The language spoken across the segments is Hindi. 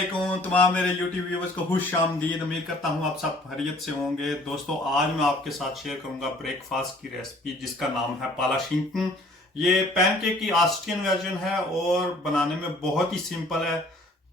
वालेकुम तमाम मेरे YouTube व्यूवर्स को खुश आमदीद। उम्मीद करता हूँ आप सब खैरियत से होंगे। दोस्तों, आज मैं आपके साथ शेयर करूंगा ब्रेकफास्ट की रेसिपी जिसका नाम है पालाशिंकन। ये पैनकेक की ऑस्ट्रियन वर्जन है और बनाने में बहुत ही सिंपल है।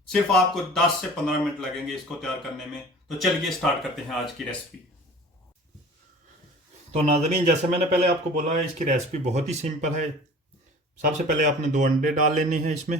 सिर्फ आपको 10 से 15 मिनट लगेंगे इसको तैयार करने में। तो चलिए स्टार्ट करते हैं आज की रेसिपी। तो नाजरीन, जैसे मैंने पहले आपको बोला है, इसकी रेसिपी बहुत ही सिंपल है। सबसे पहले आपने 2 अंडे डाल लेने हैं इसमें।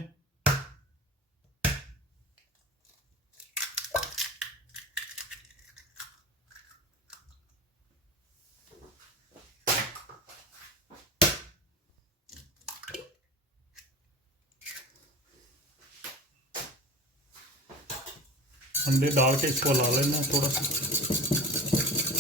अंडे डाल के इसको ला लेना, थोड़ा सा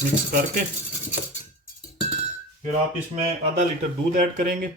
मिक्स करके। फिर आप इसमें आधा लीटर दूध ऐड करेंगे।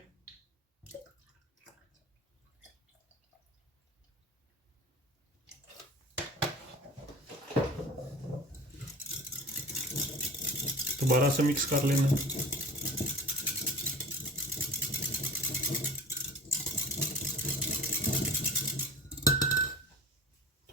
दोबारा से मिक्स कर लेना।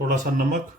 थोड़ा सा नमक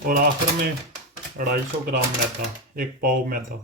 और आखिर में 250 ग्राम मैदा, 1 पाव मैदा।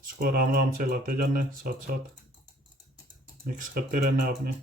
इसको आराम आराम से लाते जाना है, साथ साथ मिक्स करते रहना है आपने।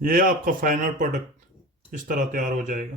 ये आपका फाइनल प्रोडक्ट इस तरह तैयार हो जाएगा।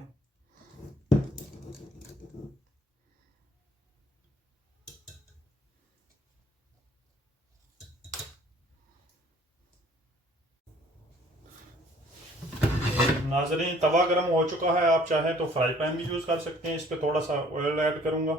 नाज़रीन, तवा गर्म हो चुका है। आप चाहें तो फ्राई पैन भी यूज़ कर सकते हैं। इस पर थोड़ा सा ऑयल ऐड करूँगा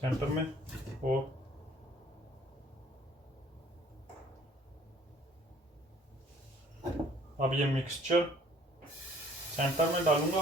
सेंटर में, और अब ये मिक्सचर सेंटर में डालूँगा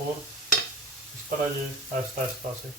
और इस तरह ये आहिस्ता आहिस्ता से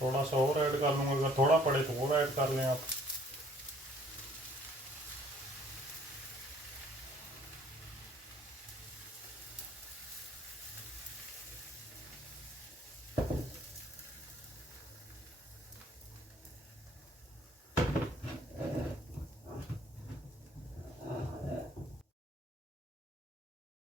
थोड़ा सा और ऐड कर लूँगा। अगर थोड़ा पड़े तो और ऐड कर लें आप।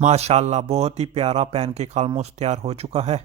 माशाल्लाह, बहुत ही प्यारा पैनकेक ऑलमोस्ट तैयार हो चुका है।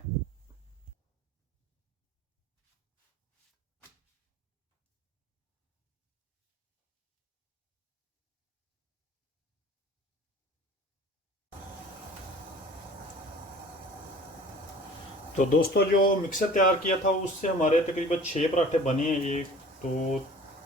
तो दोस्तों, जो मिक्सर तैयार किया था उससे हमारे तकरीबन 6 पराठे बने हैं। 1 2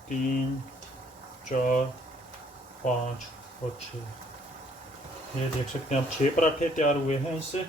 3 4 5 और 6। ये देख सकते हैं आप, 6 पराठे तैयार हुए हैं इससे।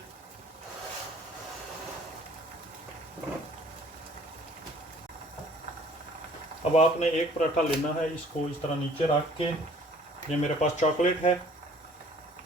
अब आपने एक पराठा लेना है, इसको इस तरह नीचे रख के। ये मेरे पास चॉकलेट है,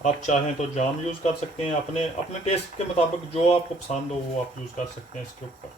आप चाहें तो जाम यूज़ कर सकते हैं। अपने अपने टेस्ट के मुताबिक जो आपको पसंद हो वो आप यूज़ कर सकते हैं इसके ऊपर।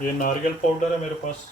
ये नारियल पाउडर है मेरे पास,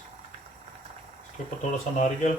इसके ऊपर थोड़ा सा नारियल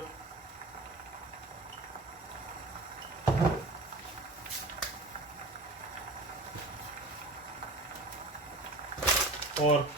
और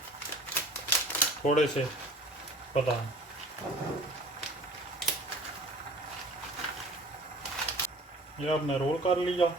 थोड़े से बादाम। ये आपने रोल कर लिया।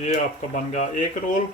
ये आपका बन गया एक रोल।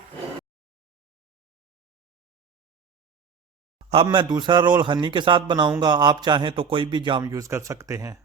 अब मैं दूसरा रोल हनी के साथ बनाऊंगा। आप चाहें तो कोई भी जाम यूज़ कर सकते हैं।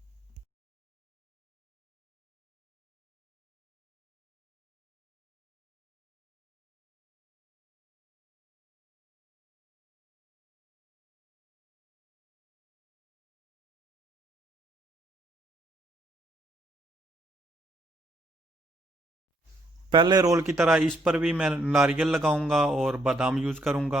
पहले रोल की तरह इस पर भी मैं नारियल लगाऊंगा और बादाम यूज़ करूंगा।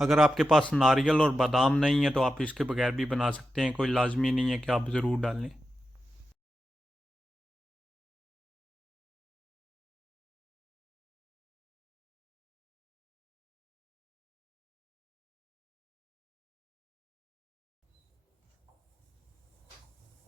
अगर आपके पास नारियल और बादाम नहीं है तो आप इसके बगैर भी बना सकते हैं, कोई लाजमी नहीं है कि आप ज़रूर डालें।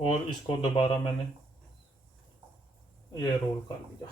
और इसको दोबारा मैंने ये रोल कर लिया।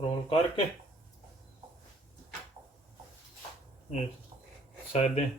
रोल करके ये सैदें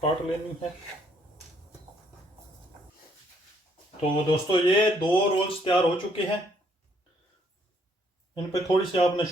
काट लेनी है। तो दोस्तों ये 2 रोल्स तैयार हो चुके हैं। इन पे थोड़ी सी आपने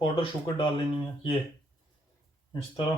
पाउडर शुगर डाल लेनी है, ये इस तरह।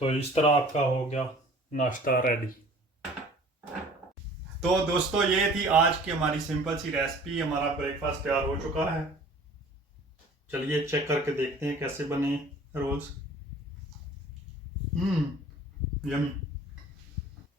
तो इस तरह आपका हो गया नाश्ता रेडी। तो दोस्तों ये थी आज की हमारी सिंपल सी रेसिपी। हमारा ब्रेकफास्ट तैयार हो चुका है। चलिए चेक करके देखते हैं कैसे बने रोल्स। यमी।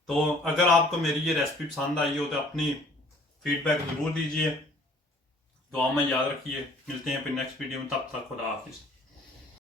तो अगर आपको मेरी ये रेसिपी पसंद आई हो तो अपनी फीडबैक ज़रूर दीजिए। दुआ में याद रखिए। मिलते हैं फिर नेक्स्ट वीडियो में, तब तक खुदा हाफिज़।